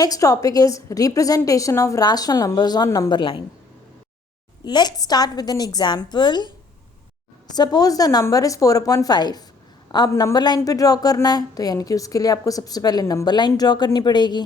Next topic is representation of rational numbers on number line. Let's start with an example. Suppose the number is 4/5. अब number line पे draw करना है तो यानी कि उसके लिए आपको सबसे पहले नंबर लाइन ड्रॉ करनी पड़ेगी.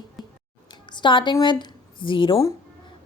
Starting with 0.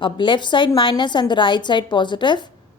अब left side minus and the right side positive,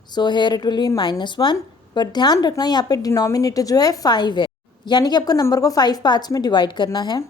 so here it will be -1. पर ध्यान रखना यहाँ पे डिनोमिनेटर जो है 5 है, यानी कि आपको नंबर को 5 पार्ट्स में डिवाइड करना है.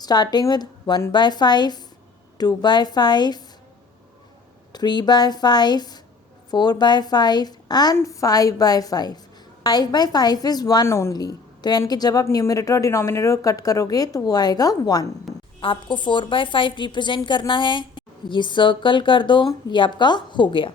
Starting with 1/5, 2/5, 3/5, 4/5 and 5/5. 5/5 is 1 only, तो यानी कि जब आप न्यूमरेटर और डिनोमिनेटर कट करोगे तो वो आएगा 1. आपको 4/5 रिप्रेजेंट करना है, ये सर्कल कर दो, ये आपका हो गया.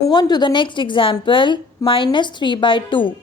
Move on to the next example. -3/2.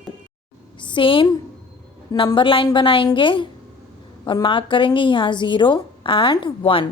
Same number line बनाएंगे और मार्क करेंगे यहाँ 0 एंड 1.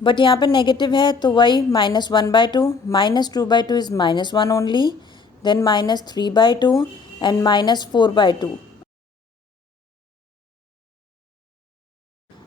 बट यहाँ पे नेगेटिव है तो वही -1/2. -2/2 इज़ -1 ओनली, देन -3/2 एंड -4/2.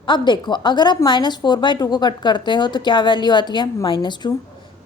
अब देखो, अगर आप -4/2 को कट करते हो तो क्या वैल्यू आती है? -2.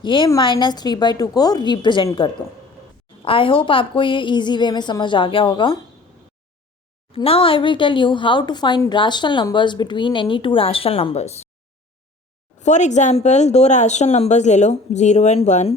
ये -3/2 को रिप्रेजेंट कर दो. आई होप आपको ये ईजी वे में समझ आ गया होगा. Now I will tell you how to find rational numbers between any two rational numbers. For example, दो rational numbers ले लो 0 and 1.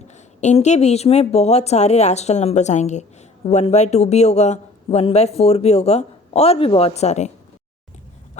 इनके बीच में बहुत सारे rational numbers आएंगे. 1/2 भी होगा, 1/4 भी होगा और भी बहुत सारे.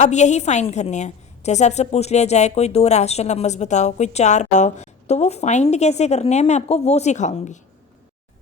अब यही फाइंड करने हैं. जैसे आपसे पूछ लिया जाए कोई दो rational numbers बताओ, कोई 4 बताओ, तो वो फाइंड कैसे करने हैं मैं आपको वो सिखाऊंगी.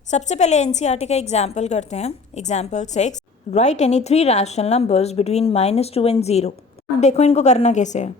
सबसे पहले एनसीईआरटी का एग्जाम्पल करते हैं. Example 6. Right any 3 rational numbers between -2 and 0. अब देखो इनको करना कैसे है.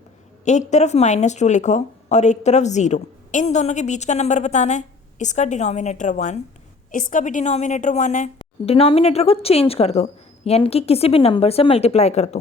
एक तरफ -2 लिखो और एक तरफ 0. इन दोनों के बीच का नंबर बताना है. इसका डिनोमिनेटर 1, इसका भी डिनोमिनेटर 1 है. डिनोमिनेटर को चेंज कर दो, यानी कि किसी भी नंबर से मल्टीप्लाई कर दो.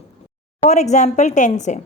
फॉर एग्जाम्पल 10 से,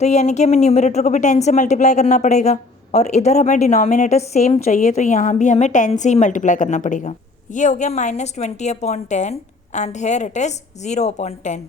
तो यानी कि हमें न्यूमरेटर को भी 10 से मल्टीप्लाई करना पड़ेगा और इधर हमें डिनोमिनेटर सेम चाहिए तो यहाँ भी हमें 10 से ही मल्टीप्लाई करना पड़ेगा. ये हो गया -20/10 एंड हेयर इट इज़ 0/10.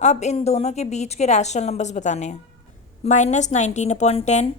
अब इन दोनों के बीच के रैशनल नंबर्स बताने हैं. -19/10,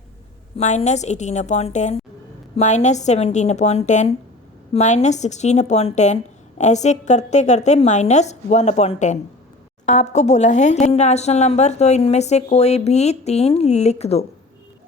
-18/10, -17/10, -16/10, ऐसे करते करते -1/10. आपको बोला है 3 रैशनल नंबर, तो इनमें से कोई भी 3 लिख दो.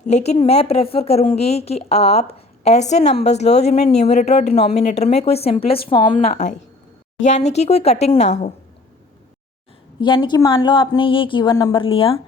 लेकिन मैं प्रेफर करूँगी कि आप ऐसे नंबर्स लो जिनमें न्यूमरेटर और डिनोमिनेटर में कोई सिंपलेस्ट फॉर्म ना आए, यानी कि कोई कटिंग ना हो. यानी कि मान लो आपने ये एक इवन नंबर लिया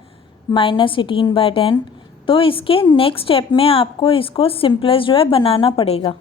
-18/10, तो इसके नेक्स्ट स्टेप में आपको इसको सिंपलेस्ट जो है बनाना पड़ेगा.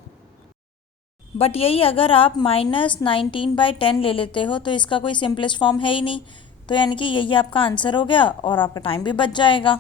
बट यही अगर आप -19/10 ले लेते हो तो इसका कोई सिंपलेस्ट फॉर्म है ही नहीं, तो यानी कि यही आपका आंसर हो गया और आपका टाइम भी बच जाएगा.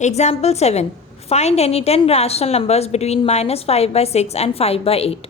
Example 7. Find any 10 rational numbers between -5/6 and 5/8.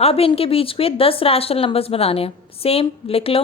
अब इनके बीच के 10 रैशनल नंबर्स बनाने हैं. सेम लिख लो,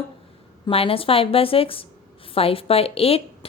-5/6, 5/8.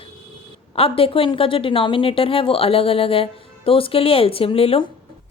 अब देखो इनका जो डिनोमिनेटर है वो अलग अलग है, तो उसके लिए एलसीएम ले लो.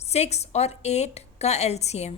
6 और 8 का एलसीएम.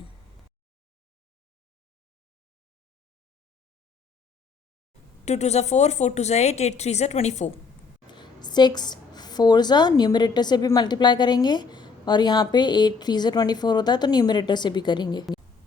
2 2 4, 4 2 8, 8 3 24. 6 4 न्यूमरेटर से भी मल्टीप्लाई करेंगे और यहाँ पे 8 3 24 होता है तो न्यूमरेटर से भी करेंगे.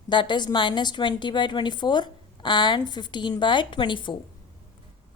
That is -20/24 and 15/24.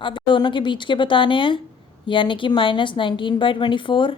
अब दोनों के बीच के बताने हैं, यानी कि -19/24,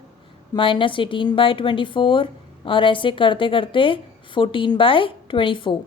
-18/24 और ऐसे करते करते 14/24.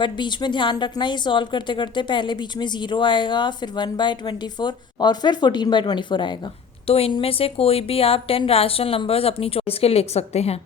बट बीच में ध्यान रखना, ये सॉल्व करते करते पहले बीच में 0 आएगा, फिर 1/24 और फिर 14/24 आएगा. तो इनमें से कोई भी आप 10 रैशनल नंबर्स अपनी चॉइस के लिख सकते हैं.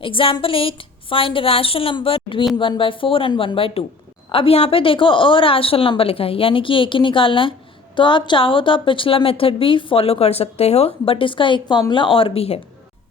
Example 8. Find a rational number between 1/4 and 1/2. अब यहाँ पे देखो अरैशनल नंबर लिखा है, यानी कि एक ही निकालना है. तो आप चाहो तो आप पिछला मेथड भी फॉलो कर सकते हो, बट इसका एक फॉर्मूला और भी है.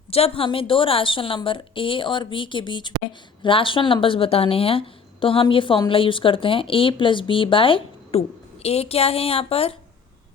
जब हमें दो रैशनल नंबर a और b के बीच में रैशनल नंबर्स बताने हैं तो हम ये फॉर्मूला यूज़ करते हैं a + b/2. a क्या है यहाँ पर?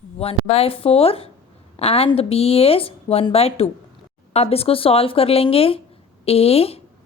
1/4 एंड b इज़ 1/2. अब इसको सॉल्व कर लेंगे. a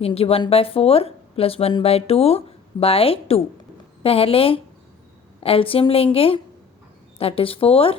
यानी कि 1/4 + 1/2/2. पहले एलसीएम लेंगे, दैट इज़ 4.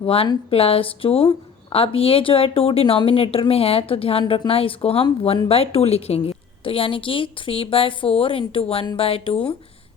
1 + 2। अब ये जो है 2 डिनोमिनेटर में है तो ध्यान रखना इसको हम 1/2 लिखेंगे। तो यानी कि 3/4 × 1/2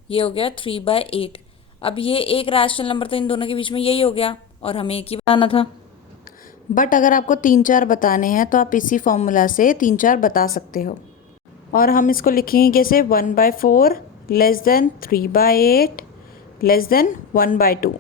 ये हो गया 3/8। अब ये एक रैशनल नंबर तो इन दोनों के बीच में यही हो गया और हमें एक ही बताना था। बट अगर आपको 3-4 बताने हैं तो आप इसी फॉर्मूला से 3-4 बता सकते हो। और हम इसको लिखेंगे कैसे, 1/4 < 3/8 < 1/2।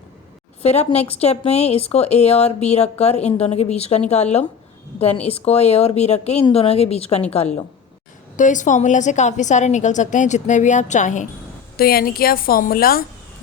फिर आप नेक्स्ट स्टेप में इसको ए और बी रख कर इन दोनों के बीच का निकाल लो, देन इसको ए और बी रख के इन दोनों के बीच का निकाल लो। तो इस फॉर्मूला से काफ़ी सारे निकल सकते हैं, जितने भी आप चाहें। तो यानी कि आप फॉर्मूला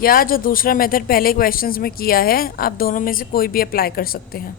या जो दूसरा मेथड पहले क्वेश्चंस में किया है, आप दोनों में से कोई भी अप्लाई कर सकते हैं।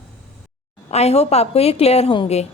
आई होप आपको ये क्लियर होंगे।